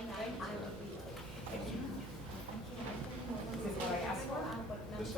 This is what I asked for? This is-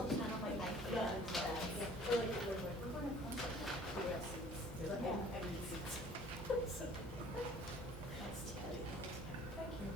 Thank you.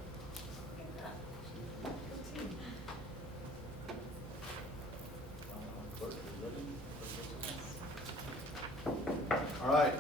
Clerk, are you ready? All right,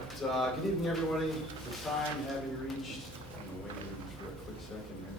good evening, everybody. The time having reached, I'm gonna wait for a quick second here.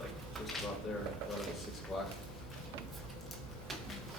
Like, just about there, I thought it was 6 o'clock.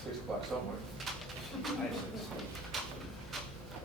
6 o'clock somewhere.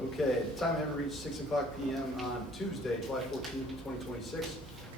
Okay, the time having reached 6 o'clock PM on Tuesday, July 14th, 2026.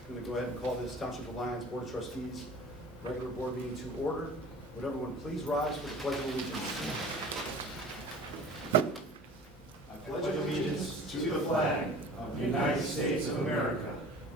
I'm gonna go ahead and call this Township of Lyons Board of Trustees regular board meeting to order. Would everyone please rise for the Pledge of Allegiance? I pledge allegiance to the flag of the United States of America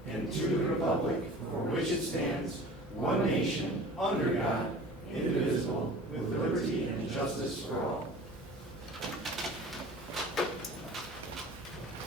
and to the republic for which it stands, one nation, under God, indivisible, with liberty and justice for all.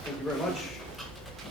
Thank you very much.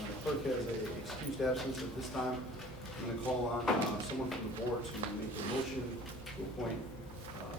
The clerk has a excused absence at this time. I'm going to call on someone from the board to make a motion to appoint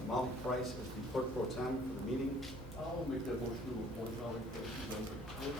Molly Price as the clerk pro tem for the meeting. I'll make that motion to appoint Molly Price as the clerk.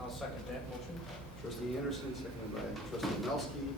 I'll second that motion. Trustee Anderson, seconded by trustee Melski.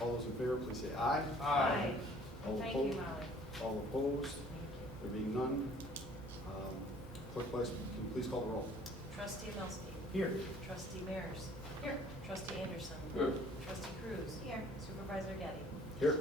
All those in favor, please say aye. Aye. All Thank opposed? you, Molly. All opposed? There being none. Clerk Price, can you please call the roll? Trustee Melski. Here. Trustee Mears. Here. Trustee Anderson. Here. Trustee Cruz. Here. Supervisor Getty. Here.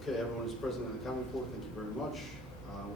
Okay, everyone is present on the counting floor. Thank you very much.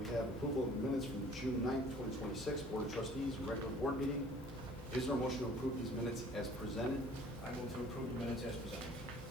We have approval of the minutes from the June 9th, 2026 Board of Trustees regular board meeting. Is there a motion to approve these minutes as presented? I move to approve the minutes as presented.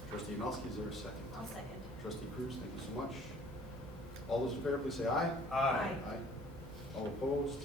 Trustee Melski, is there a second? I'll second. Trustee Cruz, thank you so much. All those in favor, please say aye. Aye. Aye. All opposed?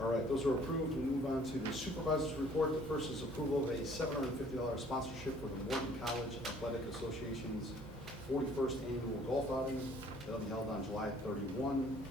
All right, those are approved. We move on to the supervisor's report. The first is approval of a $750 sponsorship for the Morton College Athletic Association's 41st annual golf outing. That'll be held on July 31.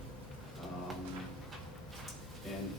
And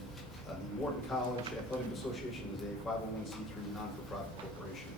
the Morton College Athletic Association is a 501c3 non-for-profit corporation.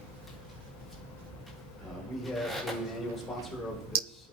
We have an annual sponsor of this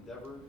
endeavor.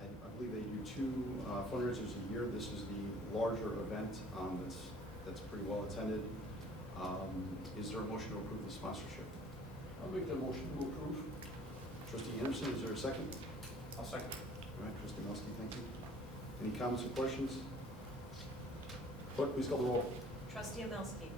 I believe they do 2 fundraisers a year. This is the larger event that's pretty well attended. Is there a motion to approve the sponsorship? I'll make that motion to approve. Trustee Anderson, is there a second? I'll second. All right, Trustee Melski, thank you. Any comments or questions? Clerk, please call the roll. Trustee Melski.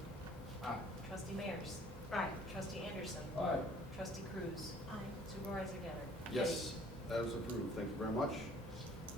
Aye. Trustee Mears. Aye. Trustee Anderson. Aye. Trustee Cruz. Aye. Supervisor Getty. Yes, that is approved. Thank you very much.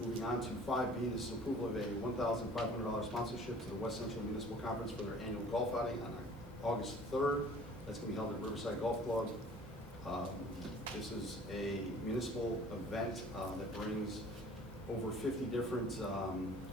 Moving on to 5B, this is approval of a $1,500 sponsorship to the West Central Municipal Conference for their annual golf outing on August 3rd. That's going to be held at Riverside Golf Club. This is a municipal event that brings over 50 different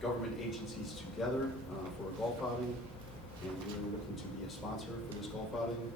government agencies together for a golf outing, and we're looking to be a sponsor for this golf outing.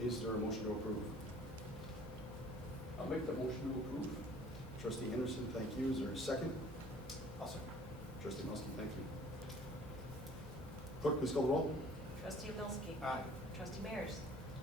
Is there a motion to approve? I'll make that motion to approve. Trustee Anderson, thank you. Is there a second? I'll second. Trustee Melski, thank you. Clerk, please call the roll. Trustee Melski. Aye. Trustee Mears.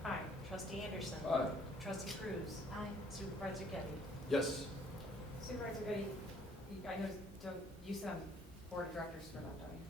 Aye. Trustee Anderson. Aye. Trustee Cruz. Aye. Supervisor Getty. Yes. Supervisor Goody, I know, you sit on board of directors for that, don't you?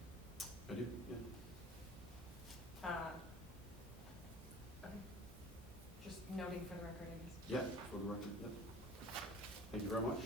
I do, yeah. Okay. Just noting for the record, I guess. Yeah, for the record, yep. Thank you very much.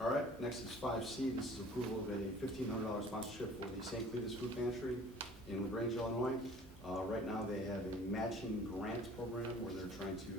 All right, next is 5C. This is approval of a $1,500 sponsorship for the St. Cletus Food Pantry in LaGrange, Illinois. Right now, they have a matching grant program where they're trying to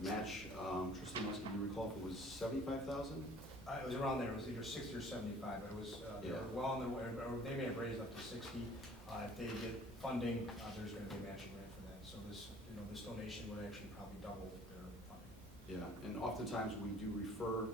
match, Trustee Muskie, do you recall if it was $75,000? It was around there. It was either 60 or 75, but it was, they were well on their way, or they may have raised up to 60. If they get funding, there's going to be a matching grant for that. So this, this donation would actually probably double their funding. Yeah, and oftentimes we do refer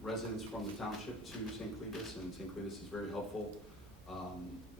residents from the township to St. Cletus, and St. Cletus is very helpful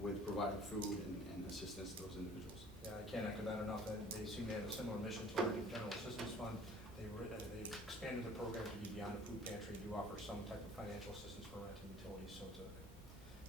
with providing food and assistance to those individuals. Yeah, I can't echo that enough. They seem to have a similar mission to our General Assistance Fund. They've expanded the program to be beyond the food pantry, do offer some type of financial assistance for rent and utilities, so it's a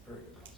very good concept.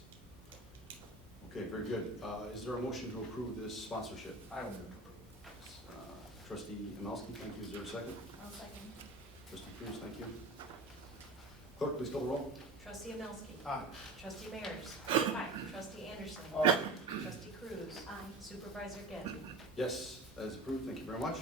Okay, very good. Is there a motion to approve this sponsorship? I will move to approve. trustee Yamelski, thank you. Is there a second? I'll second. Trustee Cruz, thank you. Clerk, please call the roll. Trustee Yamelski. Aye. Trustee Mears. Aye. Trustee Anderson. Aye. Trustee Cruz. Aye. Supervisor Getty. Yes, that is approved. Thank you very much.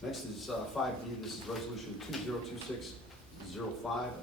Next is 5B. This is Resolution 2026-05,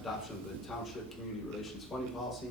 adoption of the Township Community Relations Funding Policy.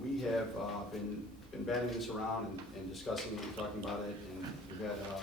We have been batting this around and discussing it and talking about it, and we've had a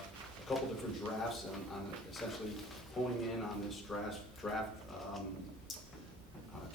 couple different drafts on essentially honing in on this draft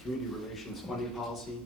Community Relations Funding Policy.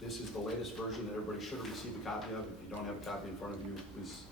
This is the latest version that everybody should have received a copy of. If you don't have a copy in front of you, please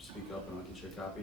speak up and I'll get you a copy.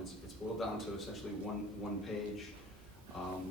It's boiled down to essentially one page.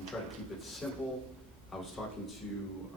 Try to keep it simple. I was talking to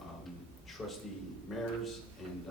trustee Mears, and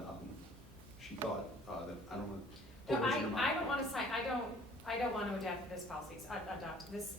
she thought that, I don't want to. No, I don't want to sign, I don't want to adapt this policy, adopt this.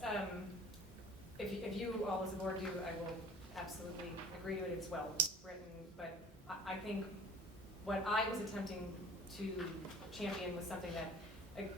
If you all as a board do, I will absolutely agree to it, it's well written, but I think what I was attempting to champion was something that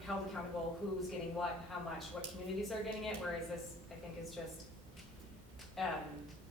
held accountable who's getting what, how much, what communities are getting it, whereas this, I think, is just,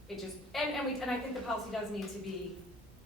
it just, and I think the policy does need to be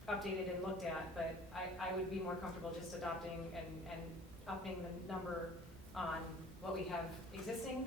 updated and looked at, but I would be more comfortable just adopting and upping the number on what we have existing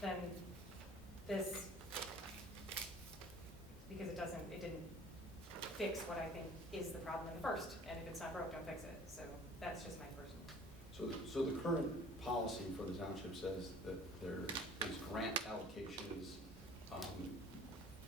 than this, because it didn't fix what I think is the problem in the first, and if it's not broke, don't fix it, so that's just my personal. So the current policy for the township says that there is grant allocations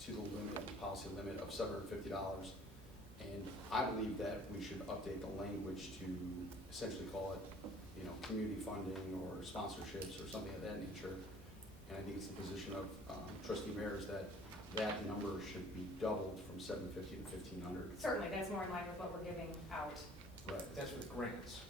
to the limit, the policy limit of $750. And I believe that we should update the language to essentially call it, community funding or sponsorships or something of that nature. And I think it's the position of trustee Mears that that number should be doubled from $750 to $1,500. Certainly, that's more in line with what we're giving out. Right. That's with grants.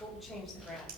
We'll change the grant,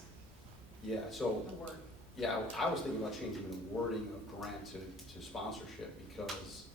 Yeah, so, the word. yeah, I was thinking about changing the wording of grant to sponsorship, because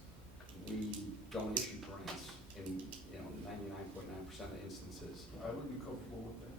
we don't issue grants in, 99.9% of instances. I would be comfortable with that.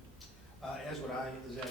Does that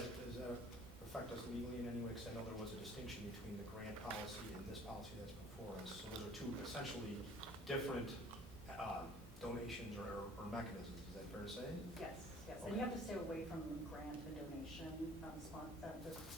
affect us legally in any way? Because I know there was a distinction between the grant policy and this policy that's before us. So those are two essentially different donations or mechanisms. Is that fair to say? Yes, yes, and Okay. you have to stay away from grant and donation, the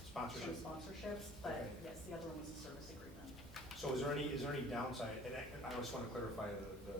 Sponsorship. sponsorships, but Okay. yes, the other one was a service agreement. So is there any downside, and I just want to clarify the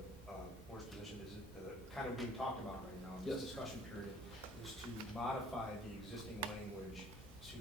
board's position, is it kind of being talked about right now in this Yes. discussion period, is to modify the existing language to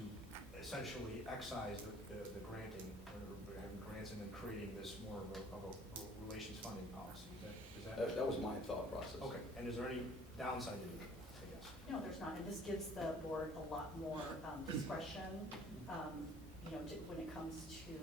essentially excise the granting, or having grants and then creating this more of a relations funding policy. Is that? That was my thought process. Okay, and is there any downside to it, I guess? No, there's not, and this gives the board a lot more discretion, when it comes to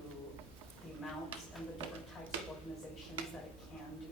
the amounts and the different types of organizations that it can do,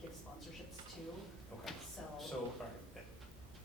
give sponsorships to, Okay. so.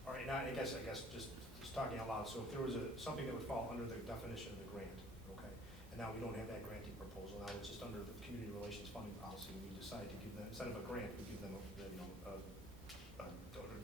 All right, now I guess just talking out loud, so if there was something that would fall under the definition of the grant, okay, and now we don't have that granting proposal, now it's just under the community relations funding policy, and we decide to give them, instead of a grant, we give them a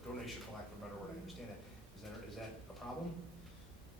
donation, for lack of a better word, I understand that. Is that a problem,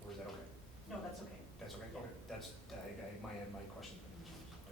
or is that okay? No, that's okay. That's okay, okay, that's, my question.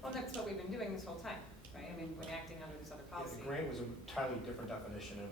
Well, that's what we've been doing this whole time, right? I mean, when acting under this other Yeah, policy. the grant was a entirely different definition, and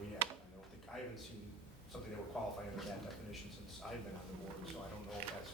I haven't seen something that would qualify under that definition since I've been on the board, so I don't know if that's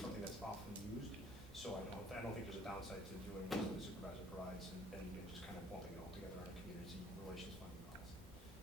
something that's often used. So I don't think there's a downside to doing what the supervisor provides and just kind of lumping it all together on a community relations funding policy,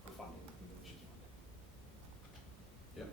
or funding, relations funding. Yeah.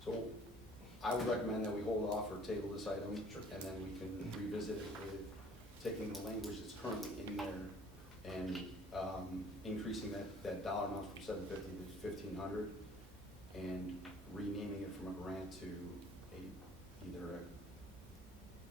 So I would recommend that we hold off or table this item, Sure. and then we can revisit it with taking the language that's currently in there and increasing that dollar amount from $750 to $1,500, and renaming it from a grant to either a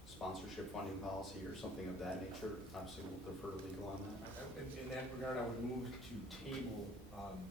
sponsorship funding policy or something of that nature. Obviously, we'll defer to legal on that. In that regard, I would move to table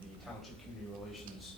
the township community relations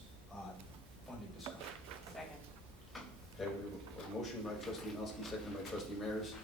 funding discussion. Second. Okay, we have a motion by trustee Melski, seconded by trustee Mears.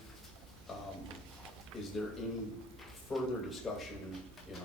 Is there any further discussion? We can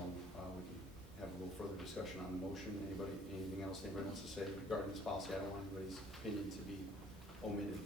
have a little further discussion on the motion. Anything else anybody wants to say regarding this policy? I don't want anybody's opinion to be omitted.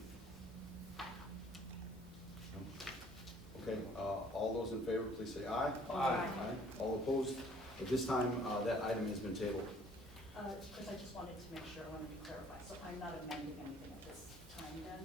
Okay, all those in favor, please say aye. Aye. All opposed? At this time, that item has been tabled. Chris, I just wanted to make sure, I wanted to clarify, so I'm not amending anything at this time then?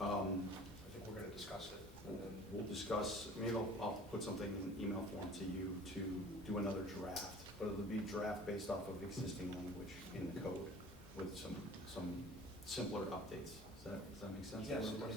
I think we're gonna discuss it, and then We'll discuss, maybe I'll put something in email form to you to do another draft, but it'll be draft based off of existing language in the code with some simpler updates. Does that make sense? yes, it does.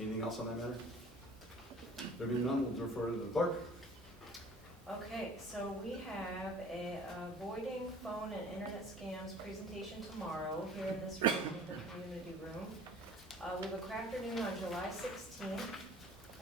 Anything else on that matter? There being none, we'll defer to the clerk. Okay, so we have a avoiding phone and internet scams presentation tomorrow here in this room, the community room. We have a craft afternoon on July 16th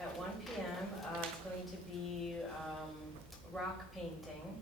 at 1 p.m. It's going to be rock painting.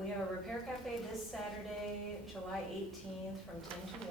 We have a repair cafe this Saturday, July 18th from 10 to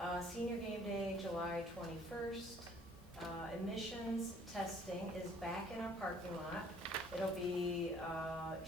1. Senior game day, July 21st. Emissions testing is back in our parking lot. It'll be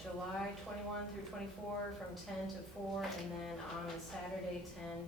July 21 through 24 from 10 to 4, and then on a Saturday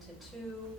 10 to 2.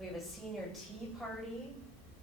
We have a senior tea party.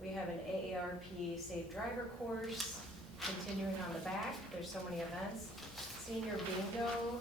We have an AARP Safe Driver course continuing on the back. There's so many events. Senior bingo,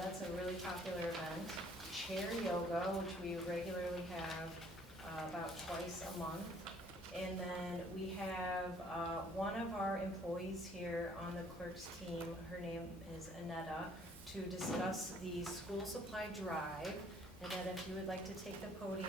that's a really popular event. Chair yoga, which we regularly have about twice a month. And then we have one of our employees here on the clerk's team, her name is Annetta, to discuss the school supply drive. Annetta, if you would like to take the podium,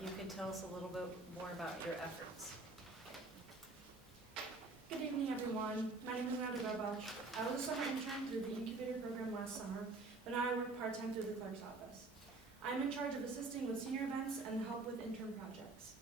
you could tell us a little bit more about your efforts. Good evening, everyone. My name is Nada Garbach. I was a summer intern through the incubator program last summer, but now I work part-time through the clerk's office. I'm in charge of assisting with senior events and help with intern projects.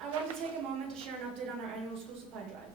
I want to take a moment to share an update on our annual school supply drive.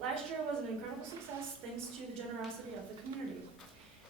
Last year was an incredible success thanks to the generosity of the community.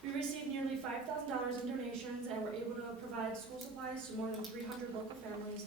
We received nearly $5,000 in donations and were able to provide school supplies to more than 300 local families,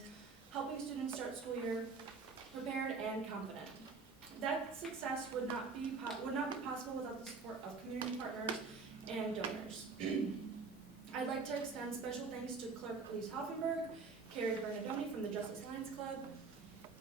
helping students start school year prepared and confident. That success would not be possible without the support of community partners and donors. I'd like to extend special thanks to Clerk Elise Hoffenberg, Carrie Bernadoni from the Justice Lions Club,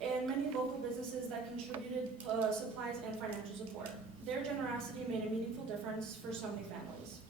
and many local businesses that contributed supplies and financial support. Their generosity made a meaningful difference for so many families.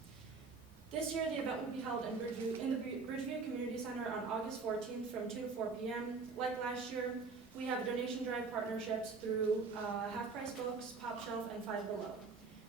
This year, the event will be held in the Bridgeview Community Center on August 14th from 2 to 4 p.m. Like last year, we have donation drive partnerships through Half Price Books, Pop Shelf, and Five Below.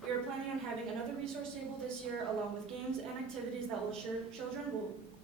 We are planning on having another resource table this year, along with games and activities that will ensure children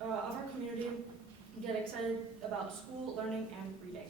of our community get excited about school, learning, and reading.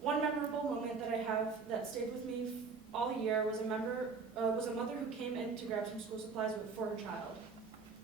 One memorable moment that I have that stayed with me all year was a mother who came in to grab some school supplies for her child.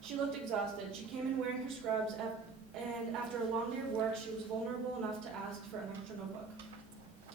She looked exhausted. She came in wearing her scrubs, and after a long day of work, she was vulnerable enough to ask for an extra notebook.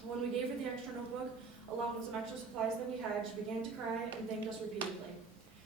When we gave her the extra notebook, along with some extra supplies that we had, she began to cry and thanked us repeatedly.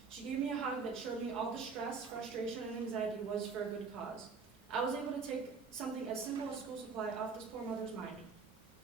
She gave me a hug that showed me all the stress, frustration, and anxiety was for a good cause. I was able to take something as simple as school supply off this poor mother's mind.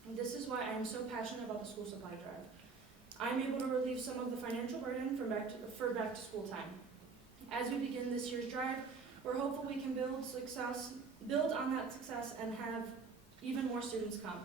And this is why I am so passionate about the school supply drive. I'm able to relieve some of the financial burden for back to school time. As we begin this year's drive, we're hopeful we can build on that success and have even more students come.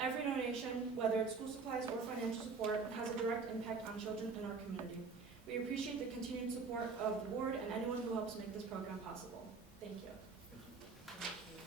Every donation, whether it's school supplies or financial support, has a direct impact on children in our community. We appreciate the continued support of the board and anyone who helps make this program possible. Thank you. Thank you.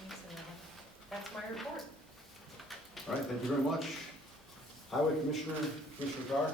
Thanks, Annetta. That's my report. All right, thank you very much. Highway Commissioner Carr.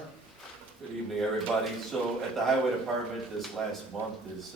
Good evening, everybody. So at the Highway Department, this last month we've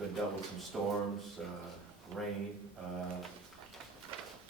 been dealt with some storms, rain.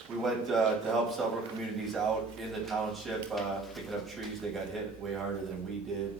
We went to help several communities out in the township, picking up trees. They got hit way harder than we did.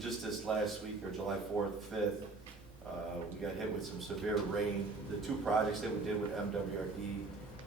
Just this last week, or July 4th, 5th, we got hit with some severe rain. The two projects that we did with MWRD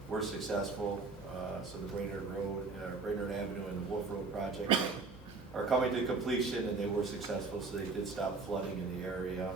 were successful. So the Brainerd Avenue and the Wolf Road project are coming to completion, and they were successful, so they did stop flooding in the area.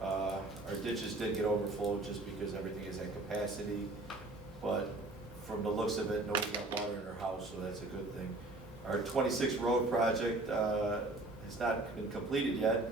Our ditches did get overflowed just because everything is at capacity, but from the looks of it, nobody's got water in their house, so that's a good thing. Our 26 road project has not been completed yet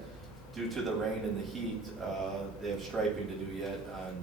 due to the rain and the heat. They have striping to do yet on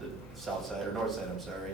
the south side, or north side, I'm sorry,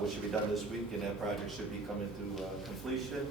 which should be done this week, and that project should be coming to completion.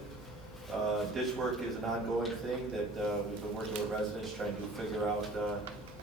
Ditch work is an ongoing thing that we've been working with residents, trying to figure out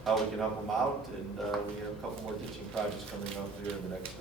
how we can help them out, and we have a couple more ditching projects coming up here in the next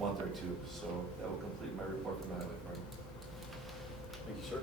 month or two. So that will complete my report from the highway department. Thank you, sir.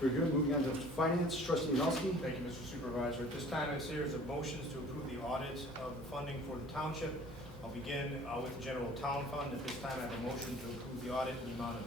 Very good. Moving on to finance, trustee Melski. Thank you, Mr. Supervisor. At this time, I series of motions to approve the audit of the funding for the township. I'll begin with the general town fund. At this time, I have a motion to approve the audit in the amount of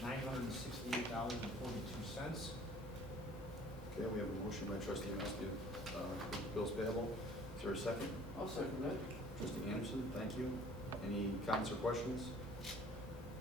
$202,968.42. Okay, we have a motion by trustee Melski to approve bills payable. Is there a second? I'll second that. Trustee Anderson, thank you. Any comments or questions?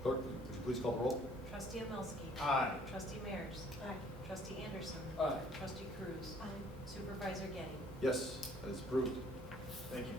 Clerk, would you please call the roll? Trustee Amelski. Aye. Trustee Mears. Aye. Trustee Anderson. Aye. Trustee Cruz. Aye. Supervisor Getty. Yes, that is approved. Thank you.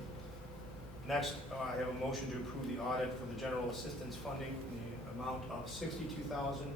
Next, I have a motion to approve the audit for the general assistance funding in the amount of $62,000.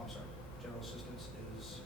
I'm sorry, general assistance is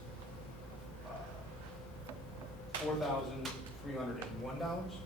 $4,301.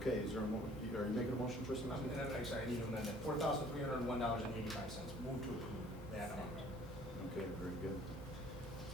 Okay, is there a are you making a motion, trustee Melski? Actually, I need to amend that. $4,301.85. Move to approve that amount. Okay, very good.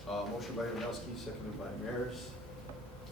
Motion by Melski, seconded by Mears.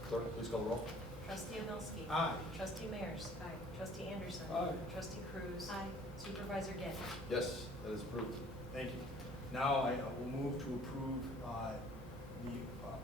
Clerk, please call the roll. Trustee Amelski. Aye. Trustee Mears. Aye. Trustee Anderson. Aye. Trustee Cruz. Aye. Supervisor Getty. Yes, that is approved. Thank you. Now I will move to approve the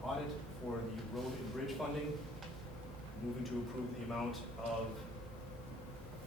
audit for the road and bridge funding. Moving to approve the amount of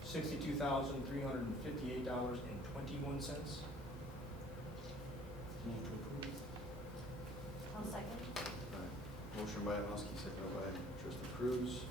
$62,358.21. Move to approve. I'll second. All right. Motion by Melski, seconded by trustee Cruz.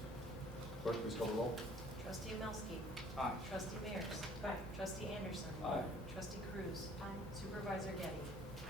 Clerk, please call the roll. Trustee Amelski. Aye. Trustee Mears. Aye. Trustee Anderson. Aye. Trustee Cruz. Aye. Supervisor Getty.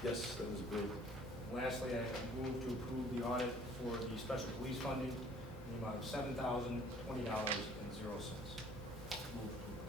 Yes, that is approved. Lastly, I move to approve the audit for the special police funding in the amount of $7,020.00. Move to approve.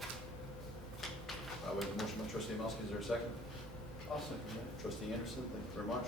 We have a motion by trustee Melski. Is there a second? I'll second that. Trustee Anderson, thank you very much.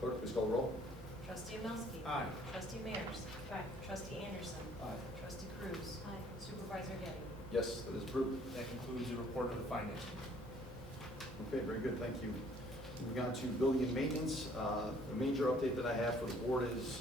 Clerk, please call the roll. Trustee Amelski. Aye. Trustee Mears. Aye. Trustee Anderson. Aye. Trustee Cruz. Aye. Supervisor Getty. Yes, that is approved. That concludes the report of the finance. Okay, very good, thank you. Moving on to building and maintenance. The major update that I have for the board is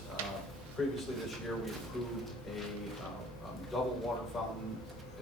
previously this year we approved a double water fountain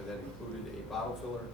that included a bottle filler.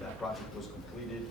That project was completed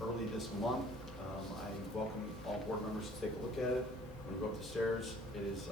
early this month. I welcome all board members to take a look at it. When you go up the stairs, it is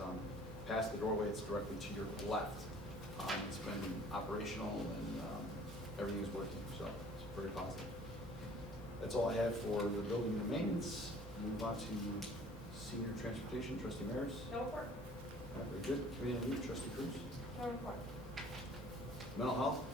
past the doorway, it's directly to your left. It's been operational and everything is working, so it's very positive. That's all I have for the building and maintenance. Move on to senior transportation, trustee Mears. No report. All right, very good. Committee on Youth, trustee Cruz. No report. Mental health,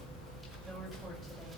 No report today.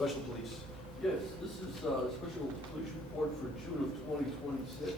special police. Yes, this is special police report for June of 2026.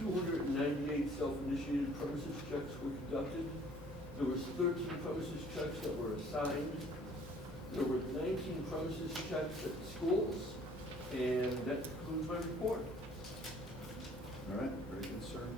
298 self-initiated premises checks were conducted. There was 13 premises checks that were assigned. There were 19 premises checks at the schools, and that concludes my report. All right, very good, sir.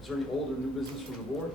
Is there any old or new business from the board?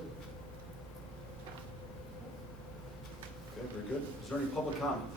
Okay, very good. Is there any public comment?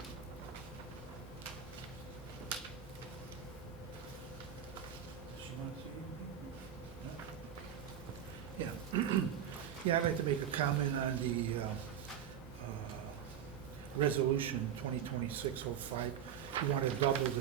Yeah, yeah, I'd like to make a comment on the resolution 2026-05. You want to double the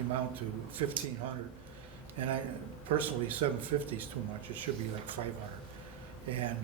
amount to 1,500, and I personally 750 is too much. It should be like 500, and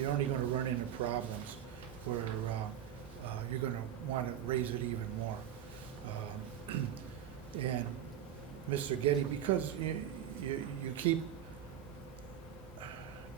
you're only going to run into problems where you're going to want to raise it even more. And Mr. Getty, because you keep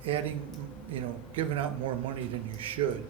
adding, giving out more money than you should,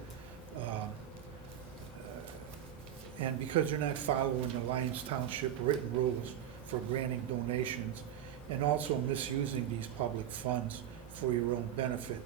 and because you're not following the Lyons Township written rules for granting donations, and also misusing these public funds for your own benefit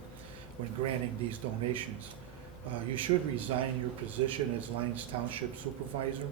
when granting these donations, you should resign your position as Lyons Township Supervisor,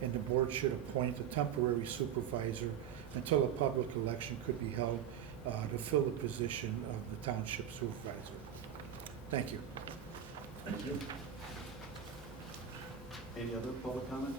and the board should appoint a temporary supervisor until a public election could be held to fill the position of the township supervisor. Thank you. Thank you. Any other public comment?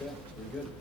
Okay, very good.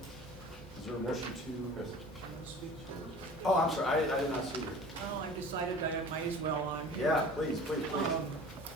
Is there a motion to? Oh, I'm sorry, I did not see you. Well, I decided I might as well on here. Yeah, please.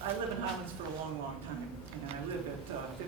I live in Highlands for a long, long time, and I live at 59th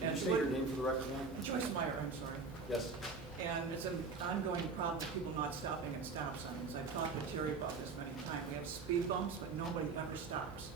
Can and you state your name for the record, ma'am? Joyce Meyer, I'm sorry. Yes. And it's an ongoing problem with people not stopping at stop signs. I've talked with Terry about this many times. We have speed bumps, but nobody ever stops.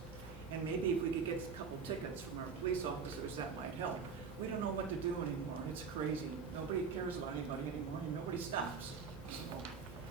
And maybe if we could get a couple tickets from our police officers, that might help. We don't know what to do anymore. It's crazy. Nobody cares about anybody anymore, and nobody stops. So,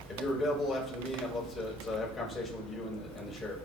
If you're available after the meeting, I'd love to have a conversation with you and the sheriff.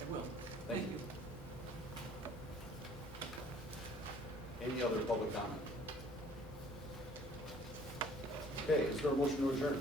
I will. Thank you. Any other public comment? Okay, is there a motion to adjourn?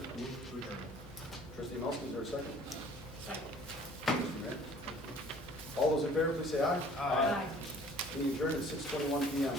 Trustee Melson, is there a second? Second. Trustee Mayor? All those in favor, please say aye. Aye. Meeting adjourned at 6:21 PM.